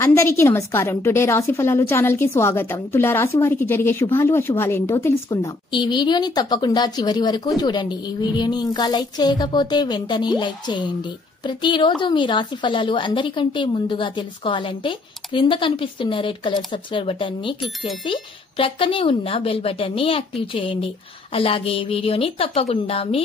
అందరికీ నమస్కారం. టుడే రాశి ఫలాలు ఛానల్ కి స్వాగతం. తులా రాశి వారికి జరిగే శుభాలు అశుభాలు ఏంటో తెలుసుకుందాం. ఈ వీడియోని తప్పకుండా చివరి వరకు చూడండి. ఈ వీడియోని ఇంకా లైక్ చేయకపోతే వెంటనే లైక్ చేయండి. ప్రతిరోజు మీ రాశి ఫలాలు అందరికంటే ముందుగా తెలుసుకోవాలంటే క్రింద కనిపిస్తున్న రెడ్ కలర్ సబ్స్క్రైబ్ బటన్ ని క్లిక్ చేసి ప్రక్కనే ఉన్న బెల్ బటన్ ని యాక్టివ్ చేయండి. అలాగే వీడియోని తప్పకుండా మీ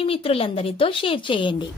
మిత్రులందరితో షేర్ చేయండి.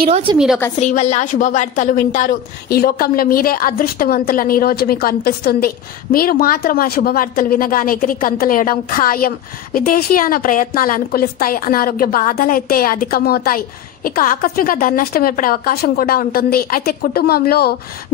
ఈ రోజు మీరు ఒక స్త్రీ వల్ల శుభవార్తలు వింటారు. ఈ లోకంలో మీరే అదృష్టవంతులని ఈ రోజు మీకు అనిపిస్తుంది. మీరు మాత్రం ఆ శుభవార్తలు వినగానే ఎగిరి కంతులేయడం ఖాయం. విదేశీయాన ప్రయత్నాలు అనుకూలిస్తాయి. అనారోగ్య బాధలు అయితే అధికమవుతాయి. ఇక ఆకస్మిక ధన నష్టం ఏర్పడే అవకాశం కూడా ఉంటుంది. అయితే కుటుంబంలో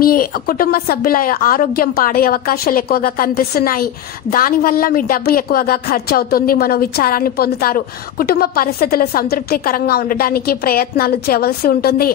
మీ కుటుంబ సభ్యుల ఆరోగ్యం పాడే అవకాశాలు ఎక్కువగా కనిపిస్తున్నాయి. దానివల్ల మీ డబ్బు ఎక్కువగా ఖర్చు అవుతుంది. మనో విచారాన్ని పొందుతారు. కుటుంబ పరిస్థితులు సంతృప్తికరంగా ఉండడానికి ప్రయత్నాలు చేయవలసి ఉంటుంది.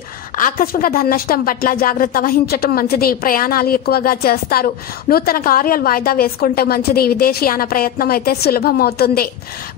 ఆకస్మిక ధన నష్టం పట్ల జాగ్రత్త వహించటం మంచిది. ప్రయాణాలు ఎక్కువగా చేస్తారు. నూతన కార్యాలు వాయిదా వేసుకుంటే మంచిది. విదేశీయాన ప్రయత్నం అయితే సులభం అవుతుంది.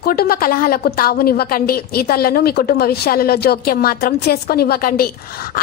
కుటుంబ కలహాలకు తావునివ్వకండి. ఇతరులను మీ కుటుంబ విషయాలలో జోక్యం మాత్రం చేసుకొనివ్వకండి.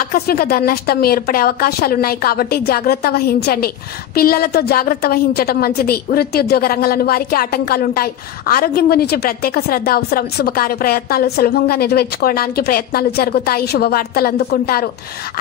ఆకస్మిక ధన నష్టం ఏర్పడే అవకాశాలున్నాయి కాబట్టి జాగ్రత్త వహించండి. పిల్లలతో జాగ్రత్త వహించడం మంచిది. వృత్తి ఉద్యోగ రంగంలోని వారికి ఆటంకాలుంటాయి. ఆరోగ్యం గురించి ప్రత్యేక శ్రద్ధ అవసరం. శుభకార్య ప్రయత్నాలు సులభంగా నెరవేర్చుకోవడానికి ప్రయత్నాలు జరుగుతాయి. శుభవార్తలు అందుకుంటారు.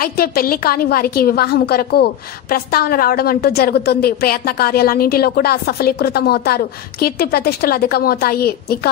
అయితే పెళ్లి కాని వారికి వివాహం కొరకు ప్రస్తావన రావడం అంటూ జరుగుతుంది. ప్రయత్న కార్యాలన్నింటిలో కూడా సఫలీకృతం అవుతారు. కీర్తి ప్రతిష్టలు అధికమవుతాయి. ఇక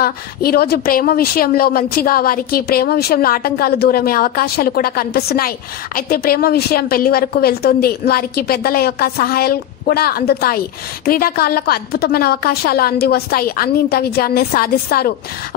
ఈ రోజు ప్రేమ విషయంలో మంచిగా వారికి ప్రేమ విషయంలో ఆటంకాలు దూరమే అవకాశాలు కూడా కనిపిస్తున్నాయి. అయితే ప్రేమ విషయం పెళ్లి వరకు వెళ్తుంది. వారికి పెద్దల యొక్క సహాయాలు కూడా అందుతాయి. క్రీడాకారులకు అద్భుతమైన అవకాశాలు అంది వస్తాయి. అన్నింట విజయాన్ని సాధిస్తారు.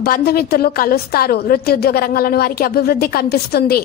బంధుమిత్రులు కలుస్తారు. వృత్తి ఉద్యోగ రంగంలోని వారికి అభివృద్ధి కనిపిస్తుంది.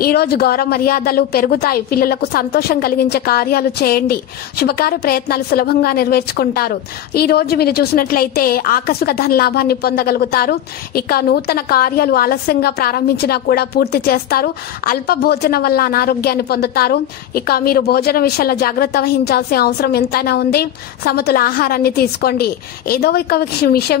ఈ రోజు గౌరవ మర్యాదలు పెరుగుతాయి. పిల్లలకు సంతోషం కలిగించే కార్యాలు చేయండి. శుభకార్య ప్రయత్నాలు సులభంగా నెరవేర్చుకుంటారు. ఈ రోజు మీరు చూసినట్లయితే ఆకస్మిక ధన లాభాన్ని పొందగలుగుతారు. ఇక నూతన కార్యాలు ఆలస్యంగా ప్రారంభించినా కూడా పూర్తి చేస్తారు. అల్ప భోజనం వల్ల అనారోగ్యాన్ని పొందుతారు. ఇక మీరు భోజన విషయంలో జాగ్రత్త వహించాల్సిన అవసరం ఎంతైనా ఉంది. సమతుల ఆహారాన్ని తీసుకోండి. ఏదో ఒక విషయం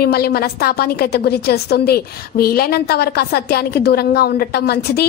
మిమ్మల్ని మనస్తాపానికి అయితే గురి చేస్తుంది. వీలైనంత వరకు అసత్యానికి దూరంగా ఉండటం మంచిది.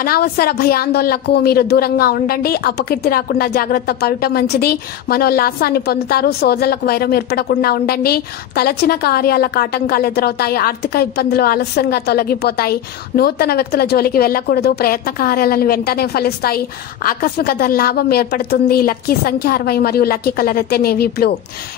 అనవసర భయాందోళనకు మీరు దూరంగా ఉండండి. అపకీర్తి రాకుండా జాగ్రత్త పడటం మంచిది. మనోల్లాసాన్ని పొందుతారు. సోదరులకు వైరం ఏర్పడకుండా ఉండండి. తలచిన కార్యాలకు ఆటంకాలు ఎదురవుతాయి. ఆర్థిక ఇబ్బందులు ఆలస్యంగా తొలగిపోతాయి. నూతన వ్యక్తుల జోలికి వెళ్లకూడదు. ప్రయత్న కార్యాలను వెంటనే ఫలిస్తాయి. ఆకస్మిక ధన లాభం ఏర్పడుతుంది. లక్కీ సంఖ్య 60 మరియు లక్కీ కలర్ అయితే నేవీ బ్లూ.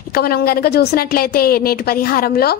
ఇక మనం గనుక చూసినట్లయితే నేటి పరిహారంలో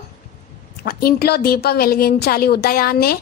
ఇంట్లో దీపం వెలిగించాలి. ఉదయాన్నే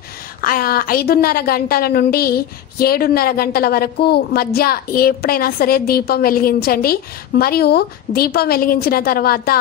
5:30 గంటల నుండి 7:30 గంటల వరకు మధ్య ఎప్పుడైనా సరే దీపం వెలిగించండి. మరియు దీపం వెలిగించిన తర్వాత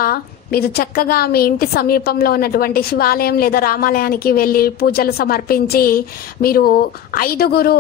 మీరు చక్కగా మీ ఇంటి సమీపంలో ఉన్నటువంటి శివాలయం లేదా రామాలయానికి వెళ్లి పూజలు సమర్పించి మీరు 5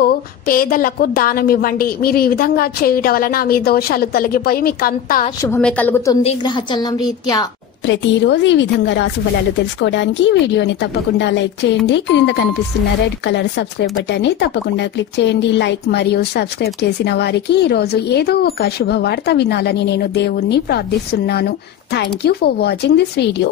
పేదలకు దానం ఇవ్వండి. మీరు ఈ విధంగా చేయడం వలన మీ దోషాలు తొలగిపోయి మీకు అంతా శుభమే కలుగుతుంది. గ్రహచలనం రీత్యా ప్రతిరోజు ఈ విధంగా రాశి ఫలాలు తెలుసుకోవడానికి వీడియోని తప్పకుండా లైక్ చేయండి. క్రింద కనిపిస్తున్న రెడ్ కలర్ సబ్స్క్రైబ్ బటన్ ని తప్పకుండా క్లిక్ చేయండి. లైక్ మరియు సబ్స్క్రైబ్ చేసిన వారికి ఈ రోజు ఏదో ఒక శుభవార్త వినాలని నేను దేవుణ్ణి ప్రార్థిస్తున్నాను. Thank you for watching this video.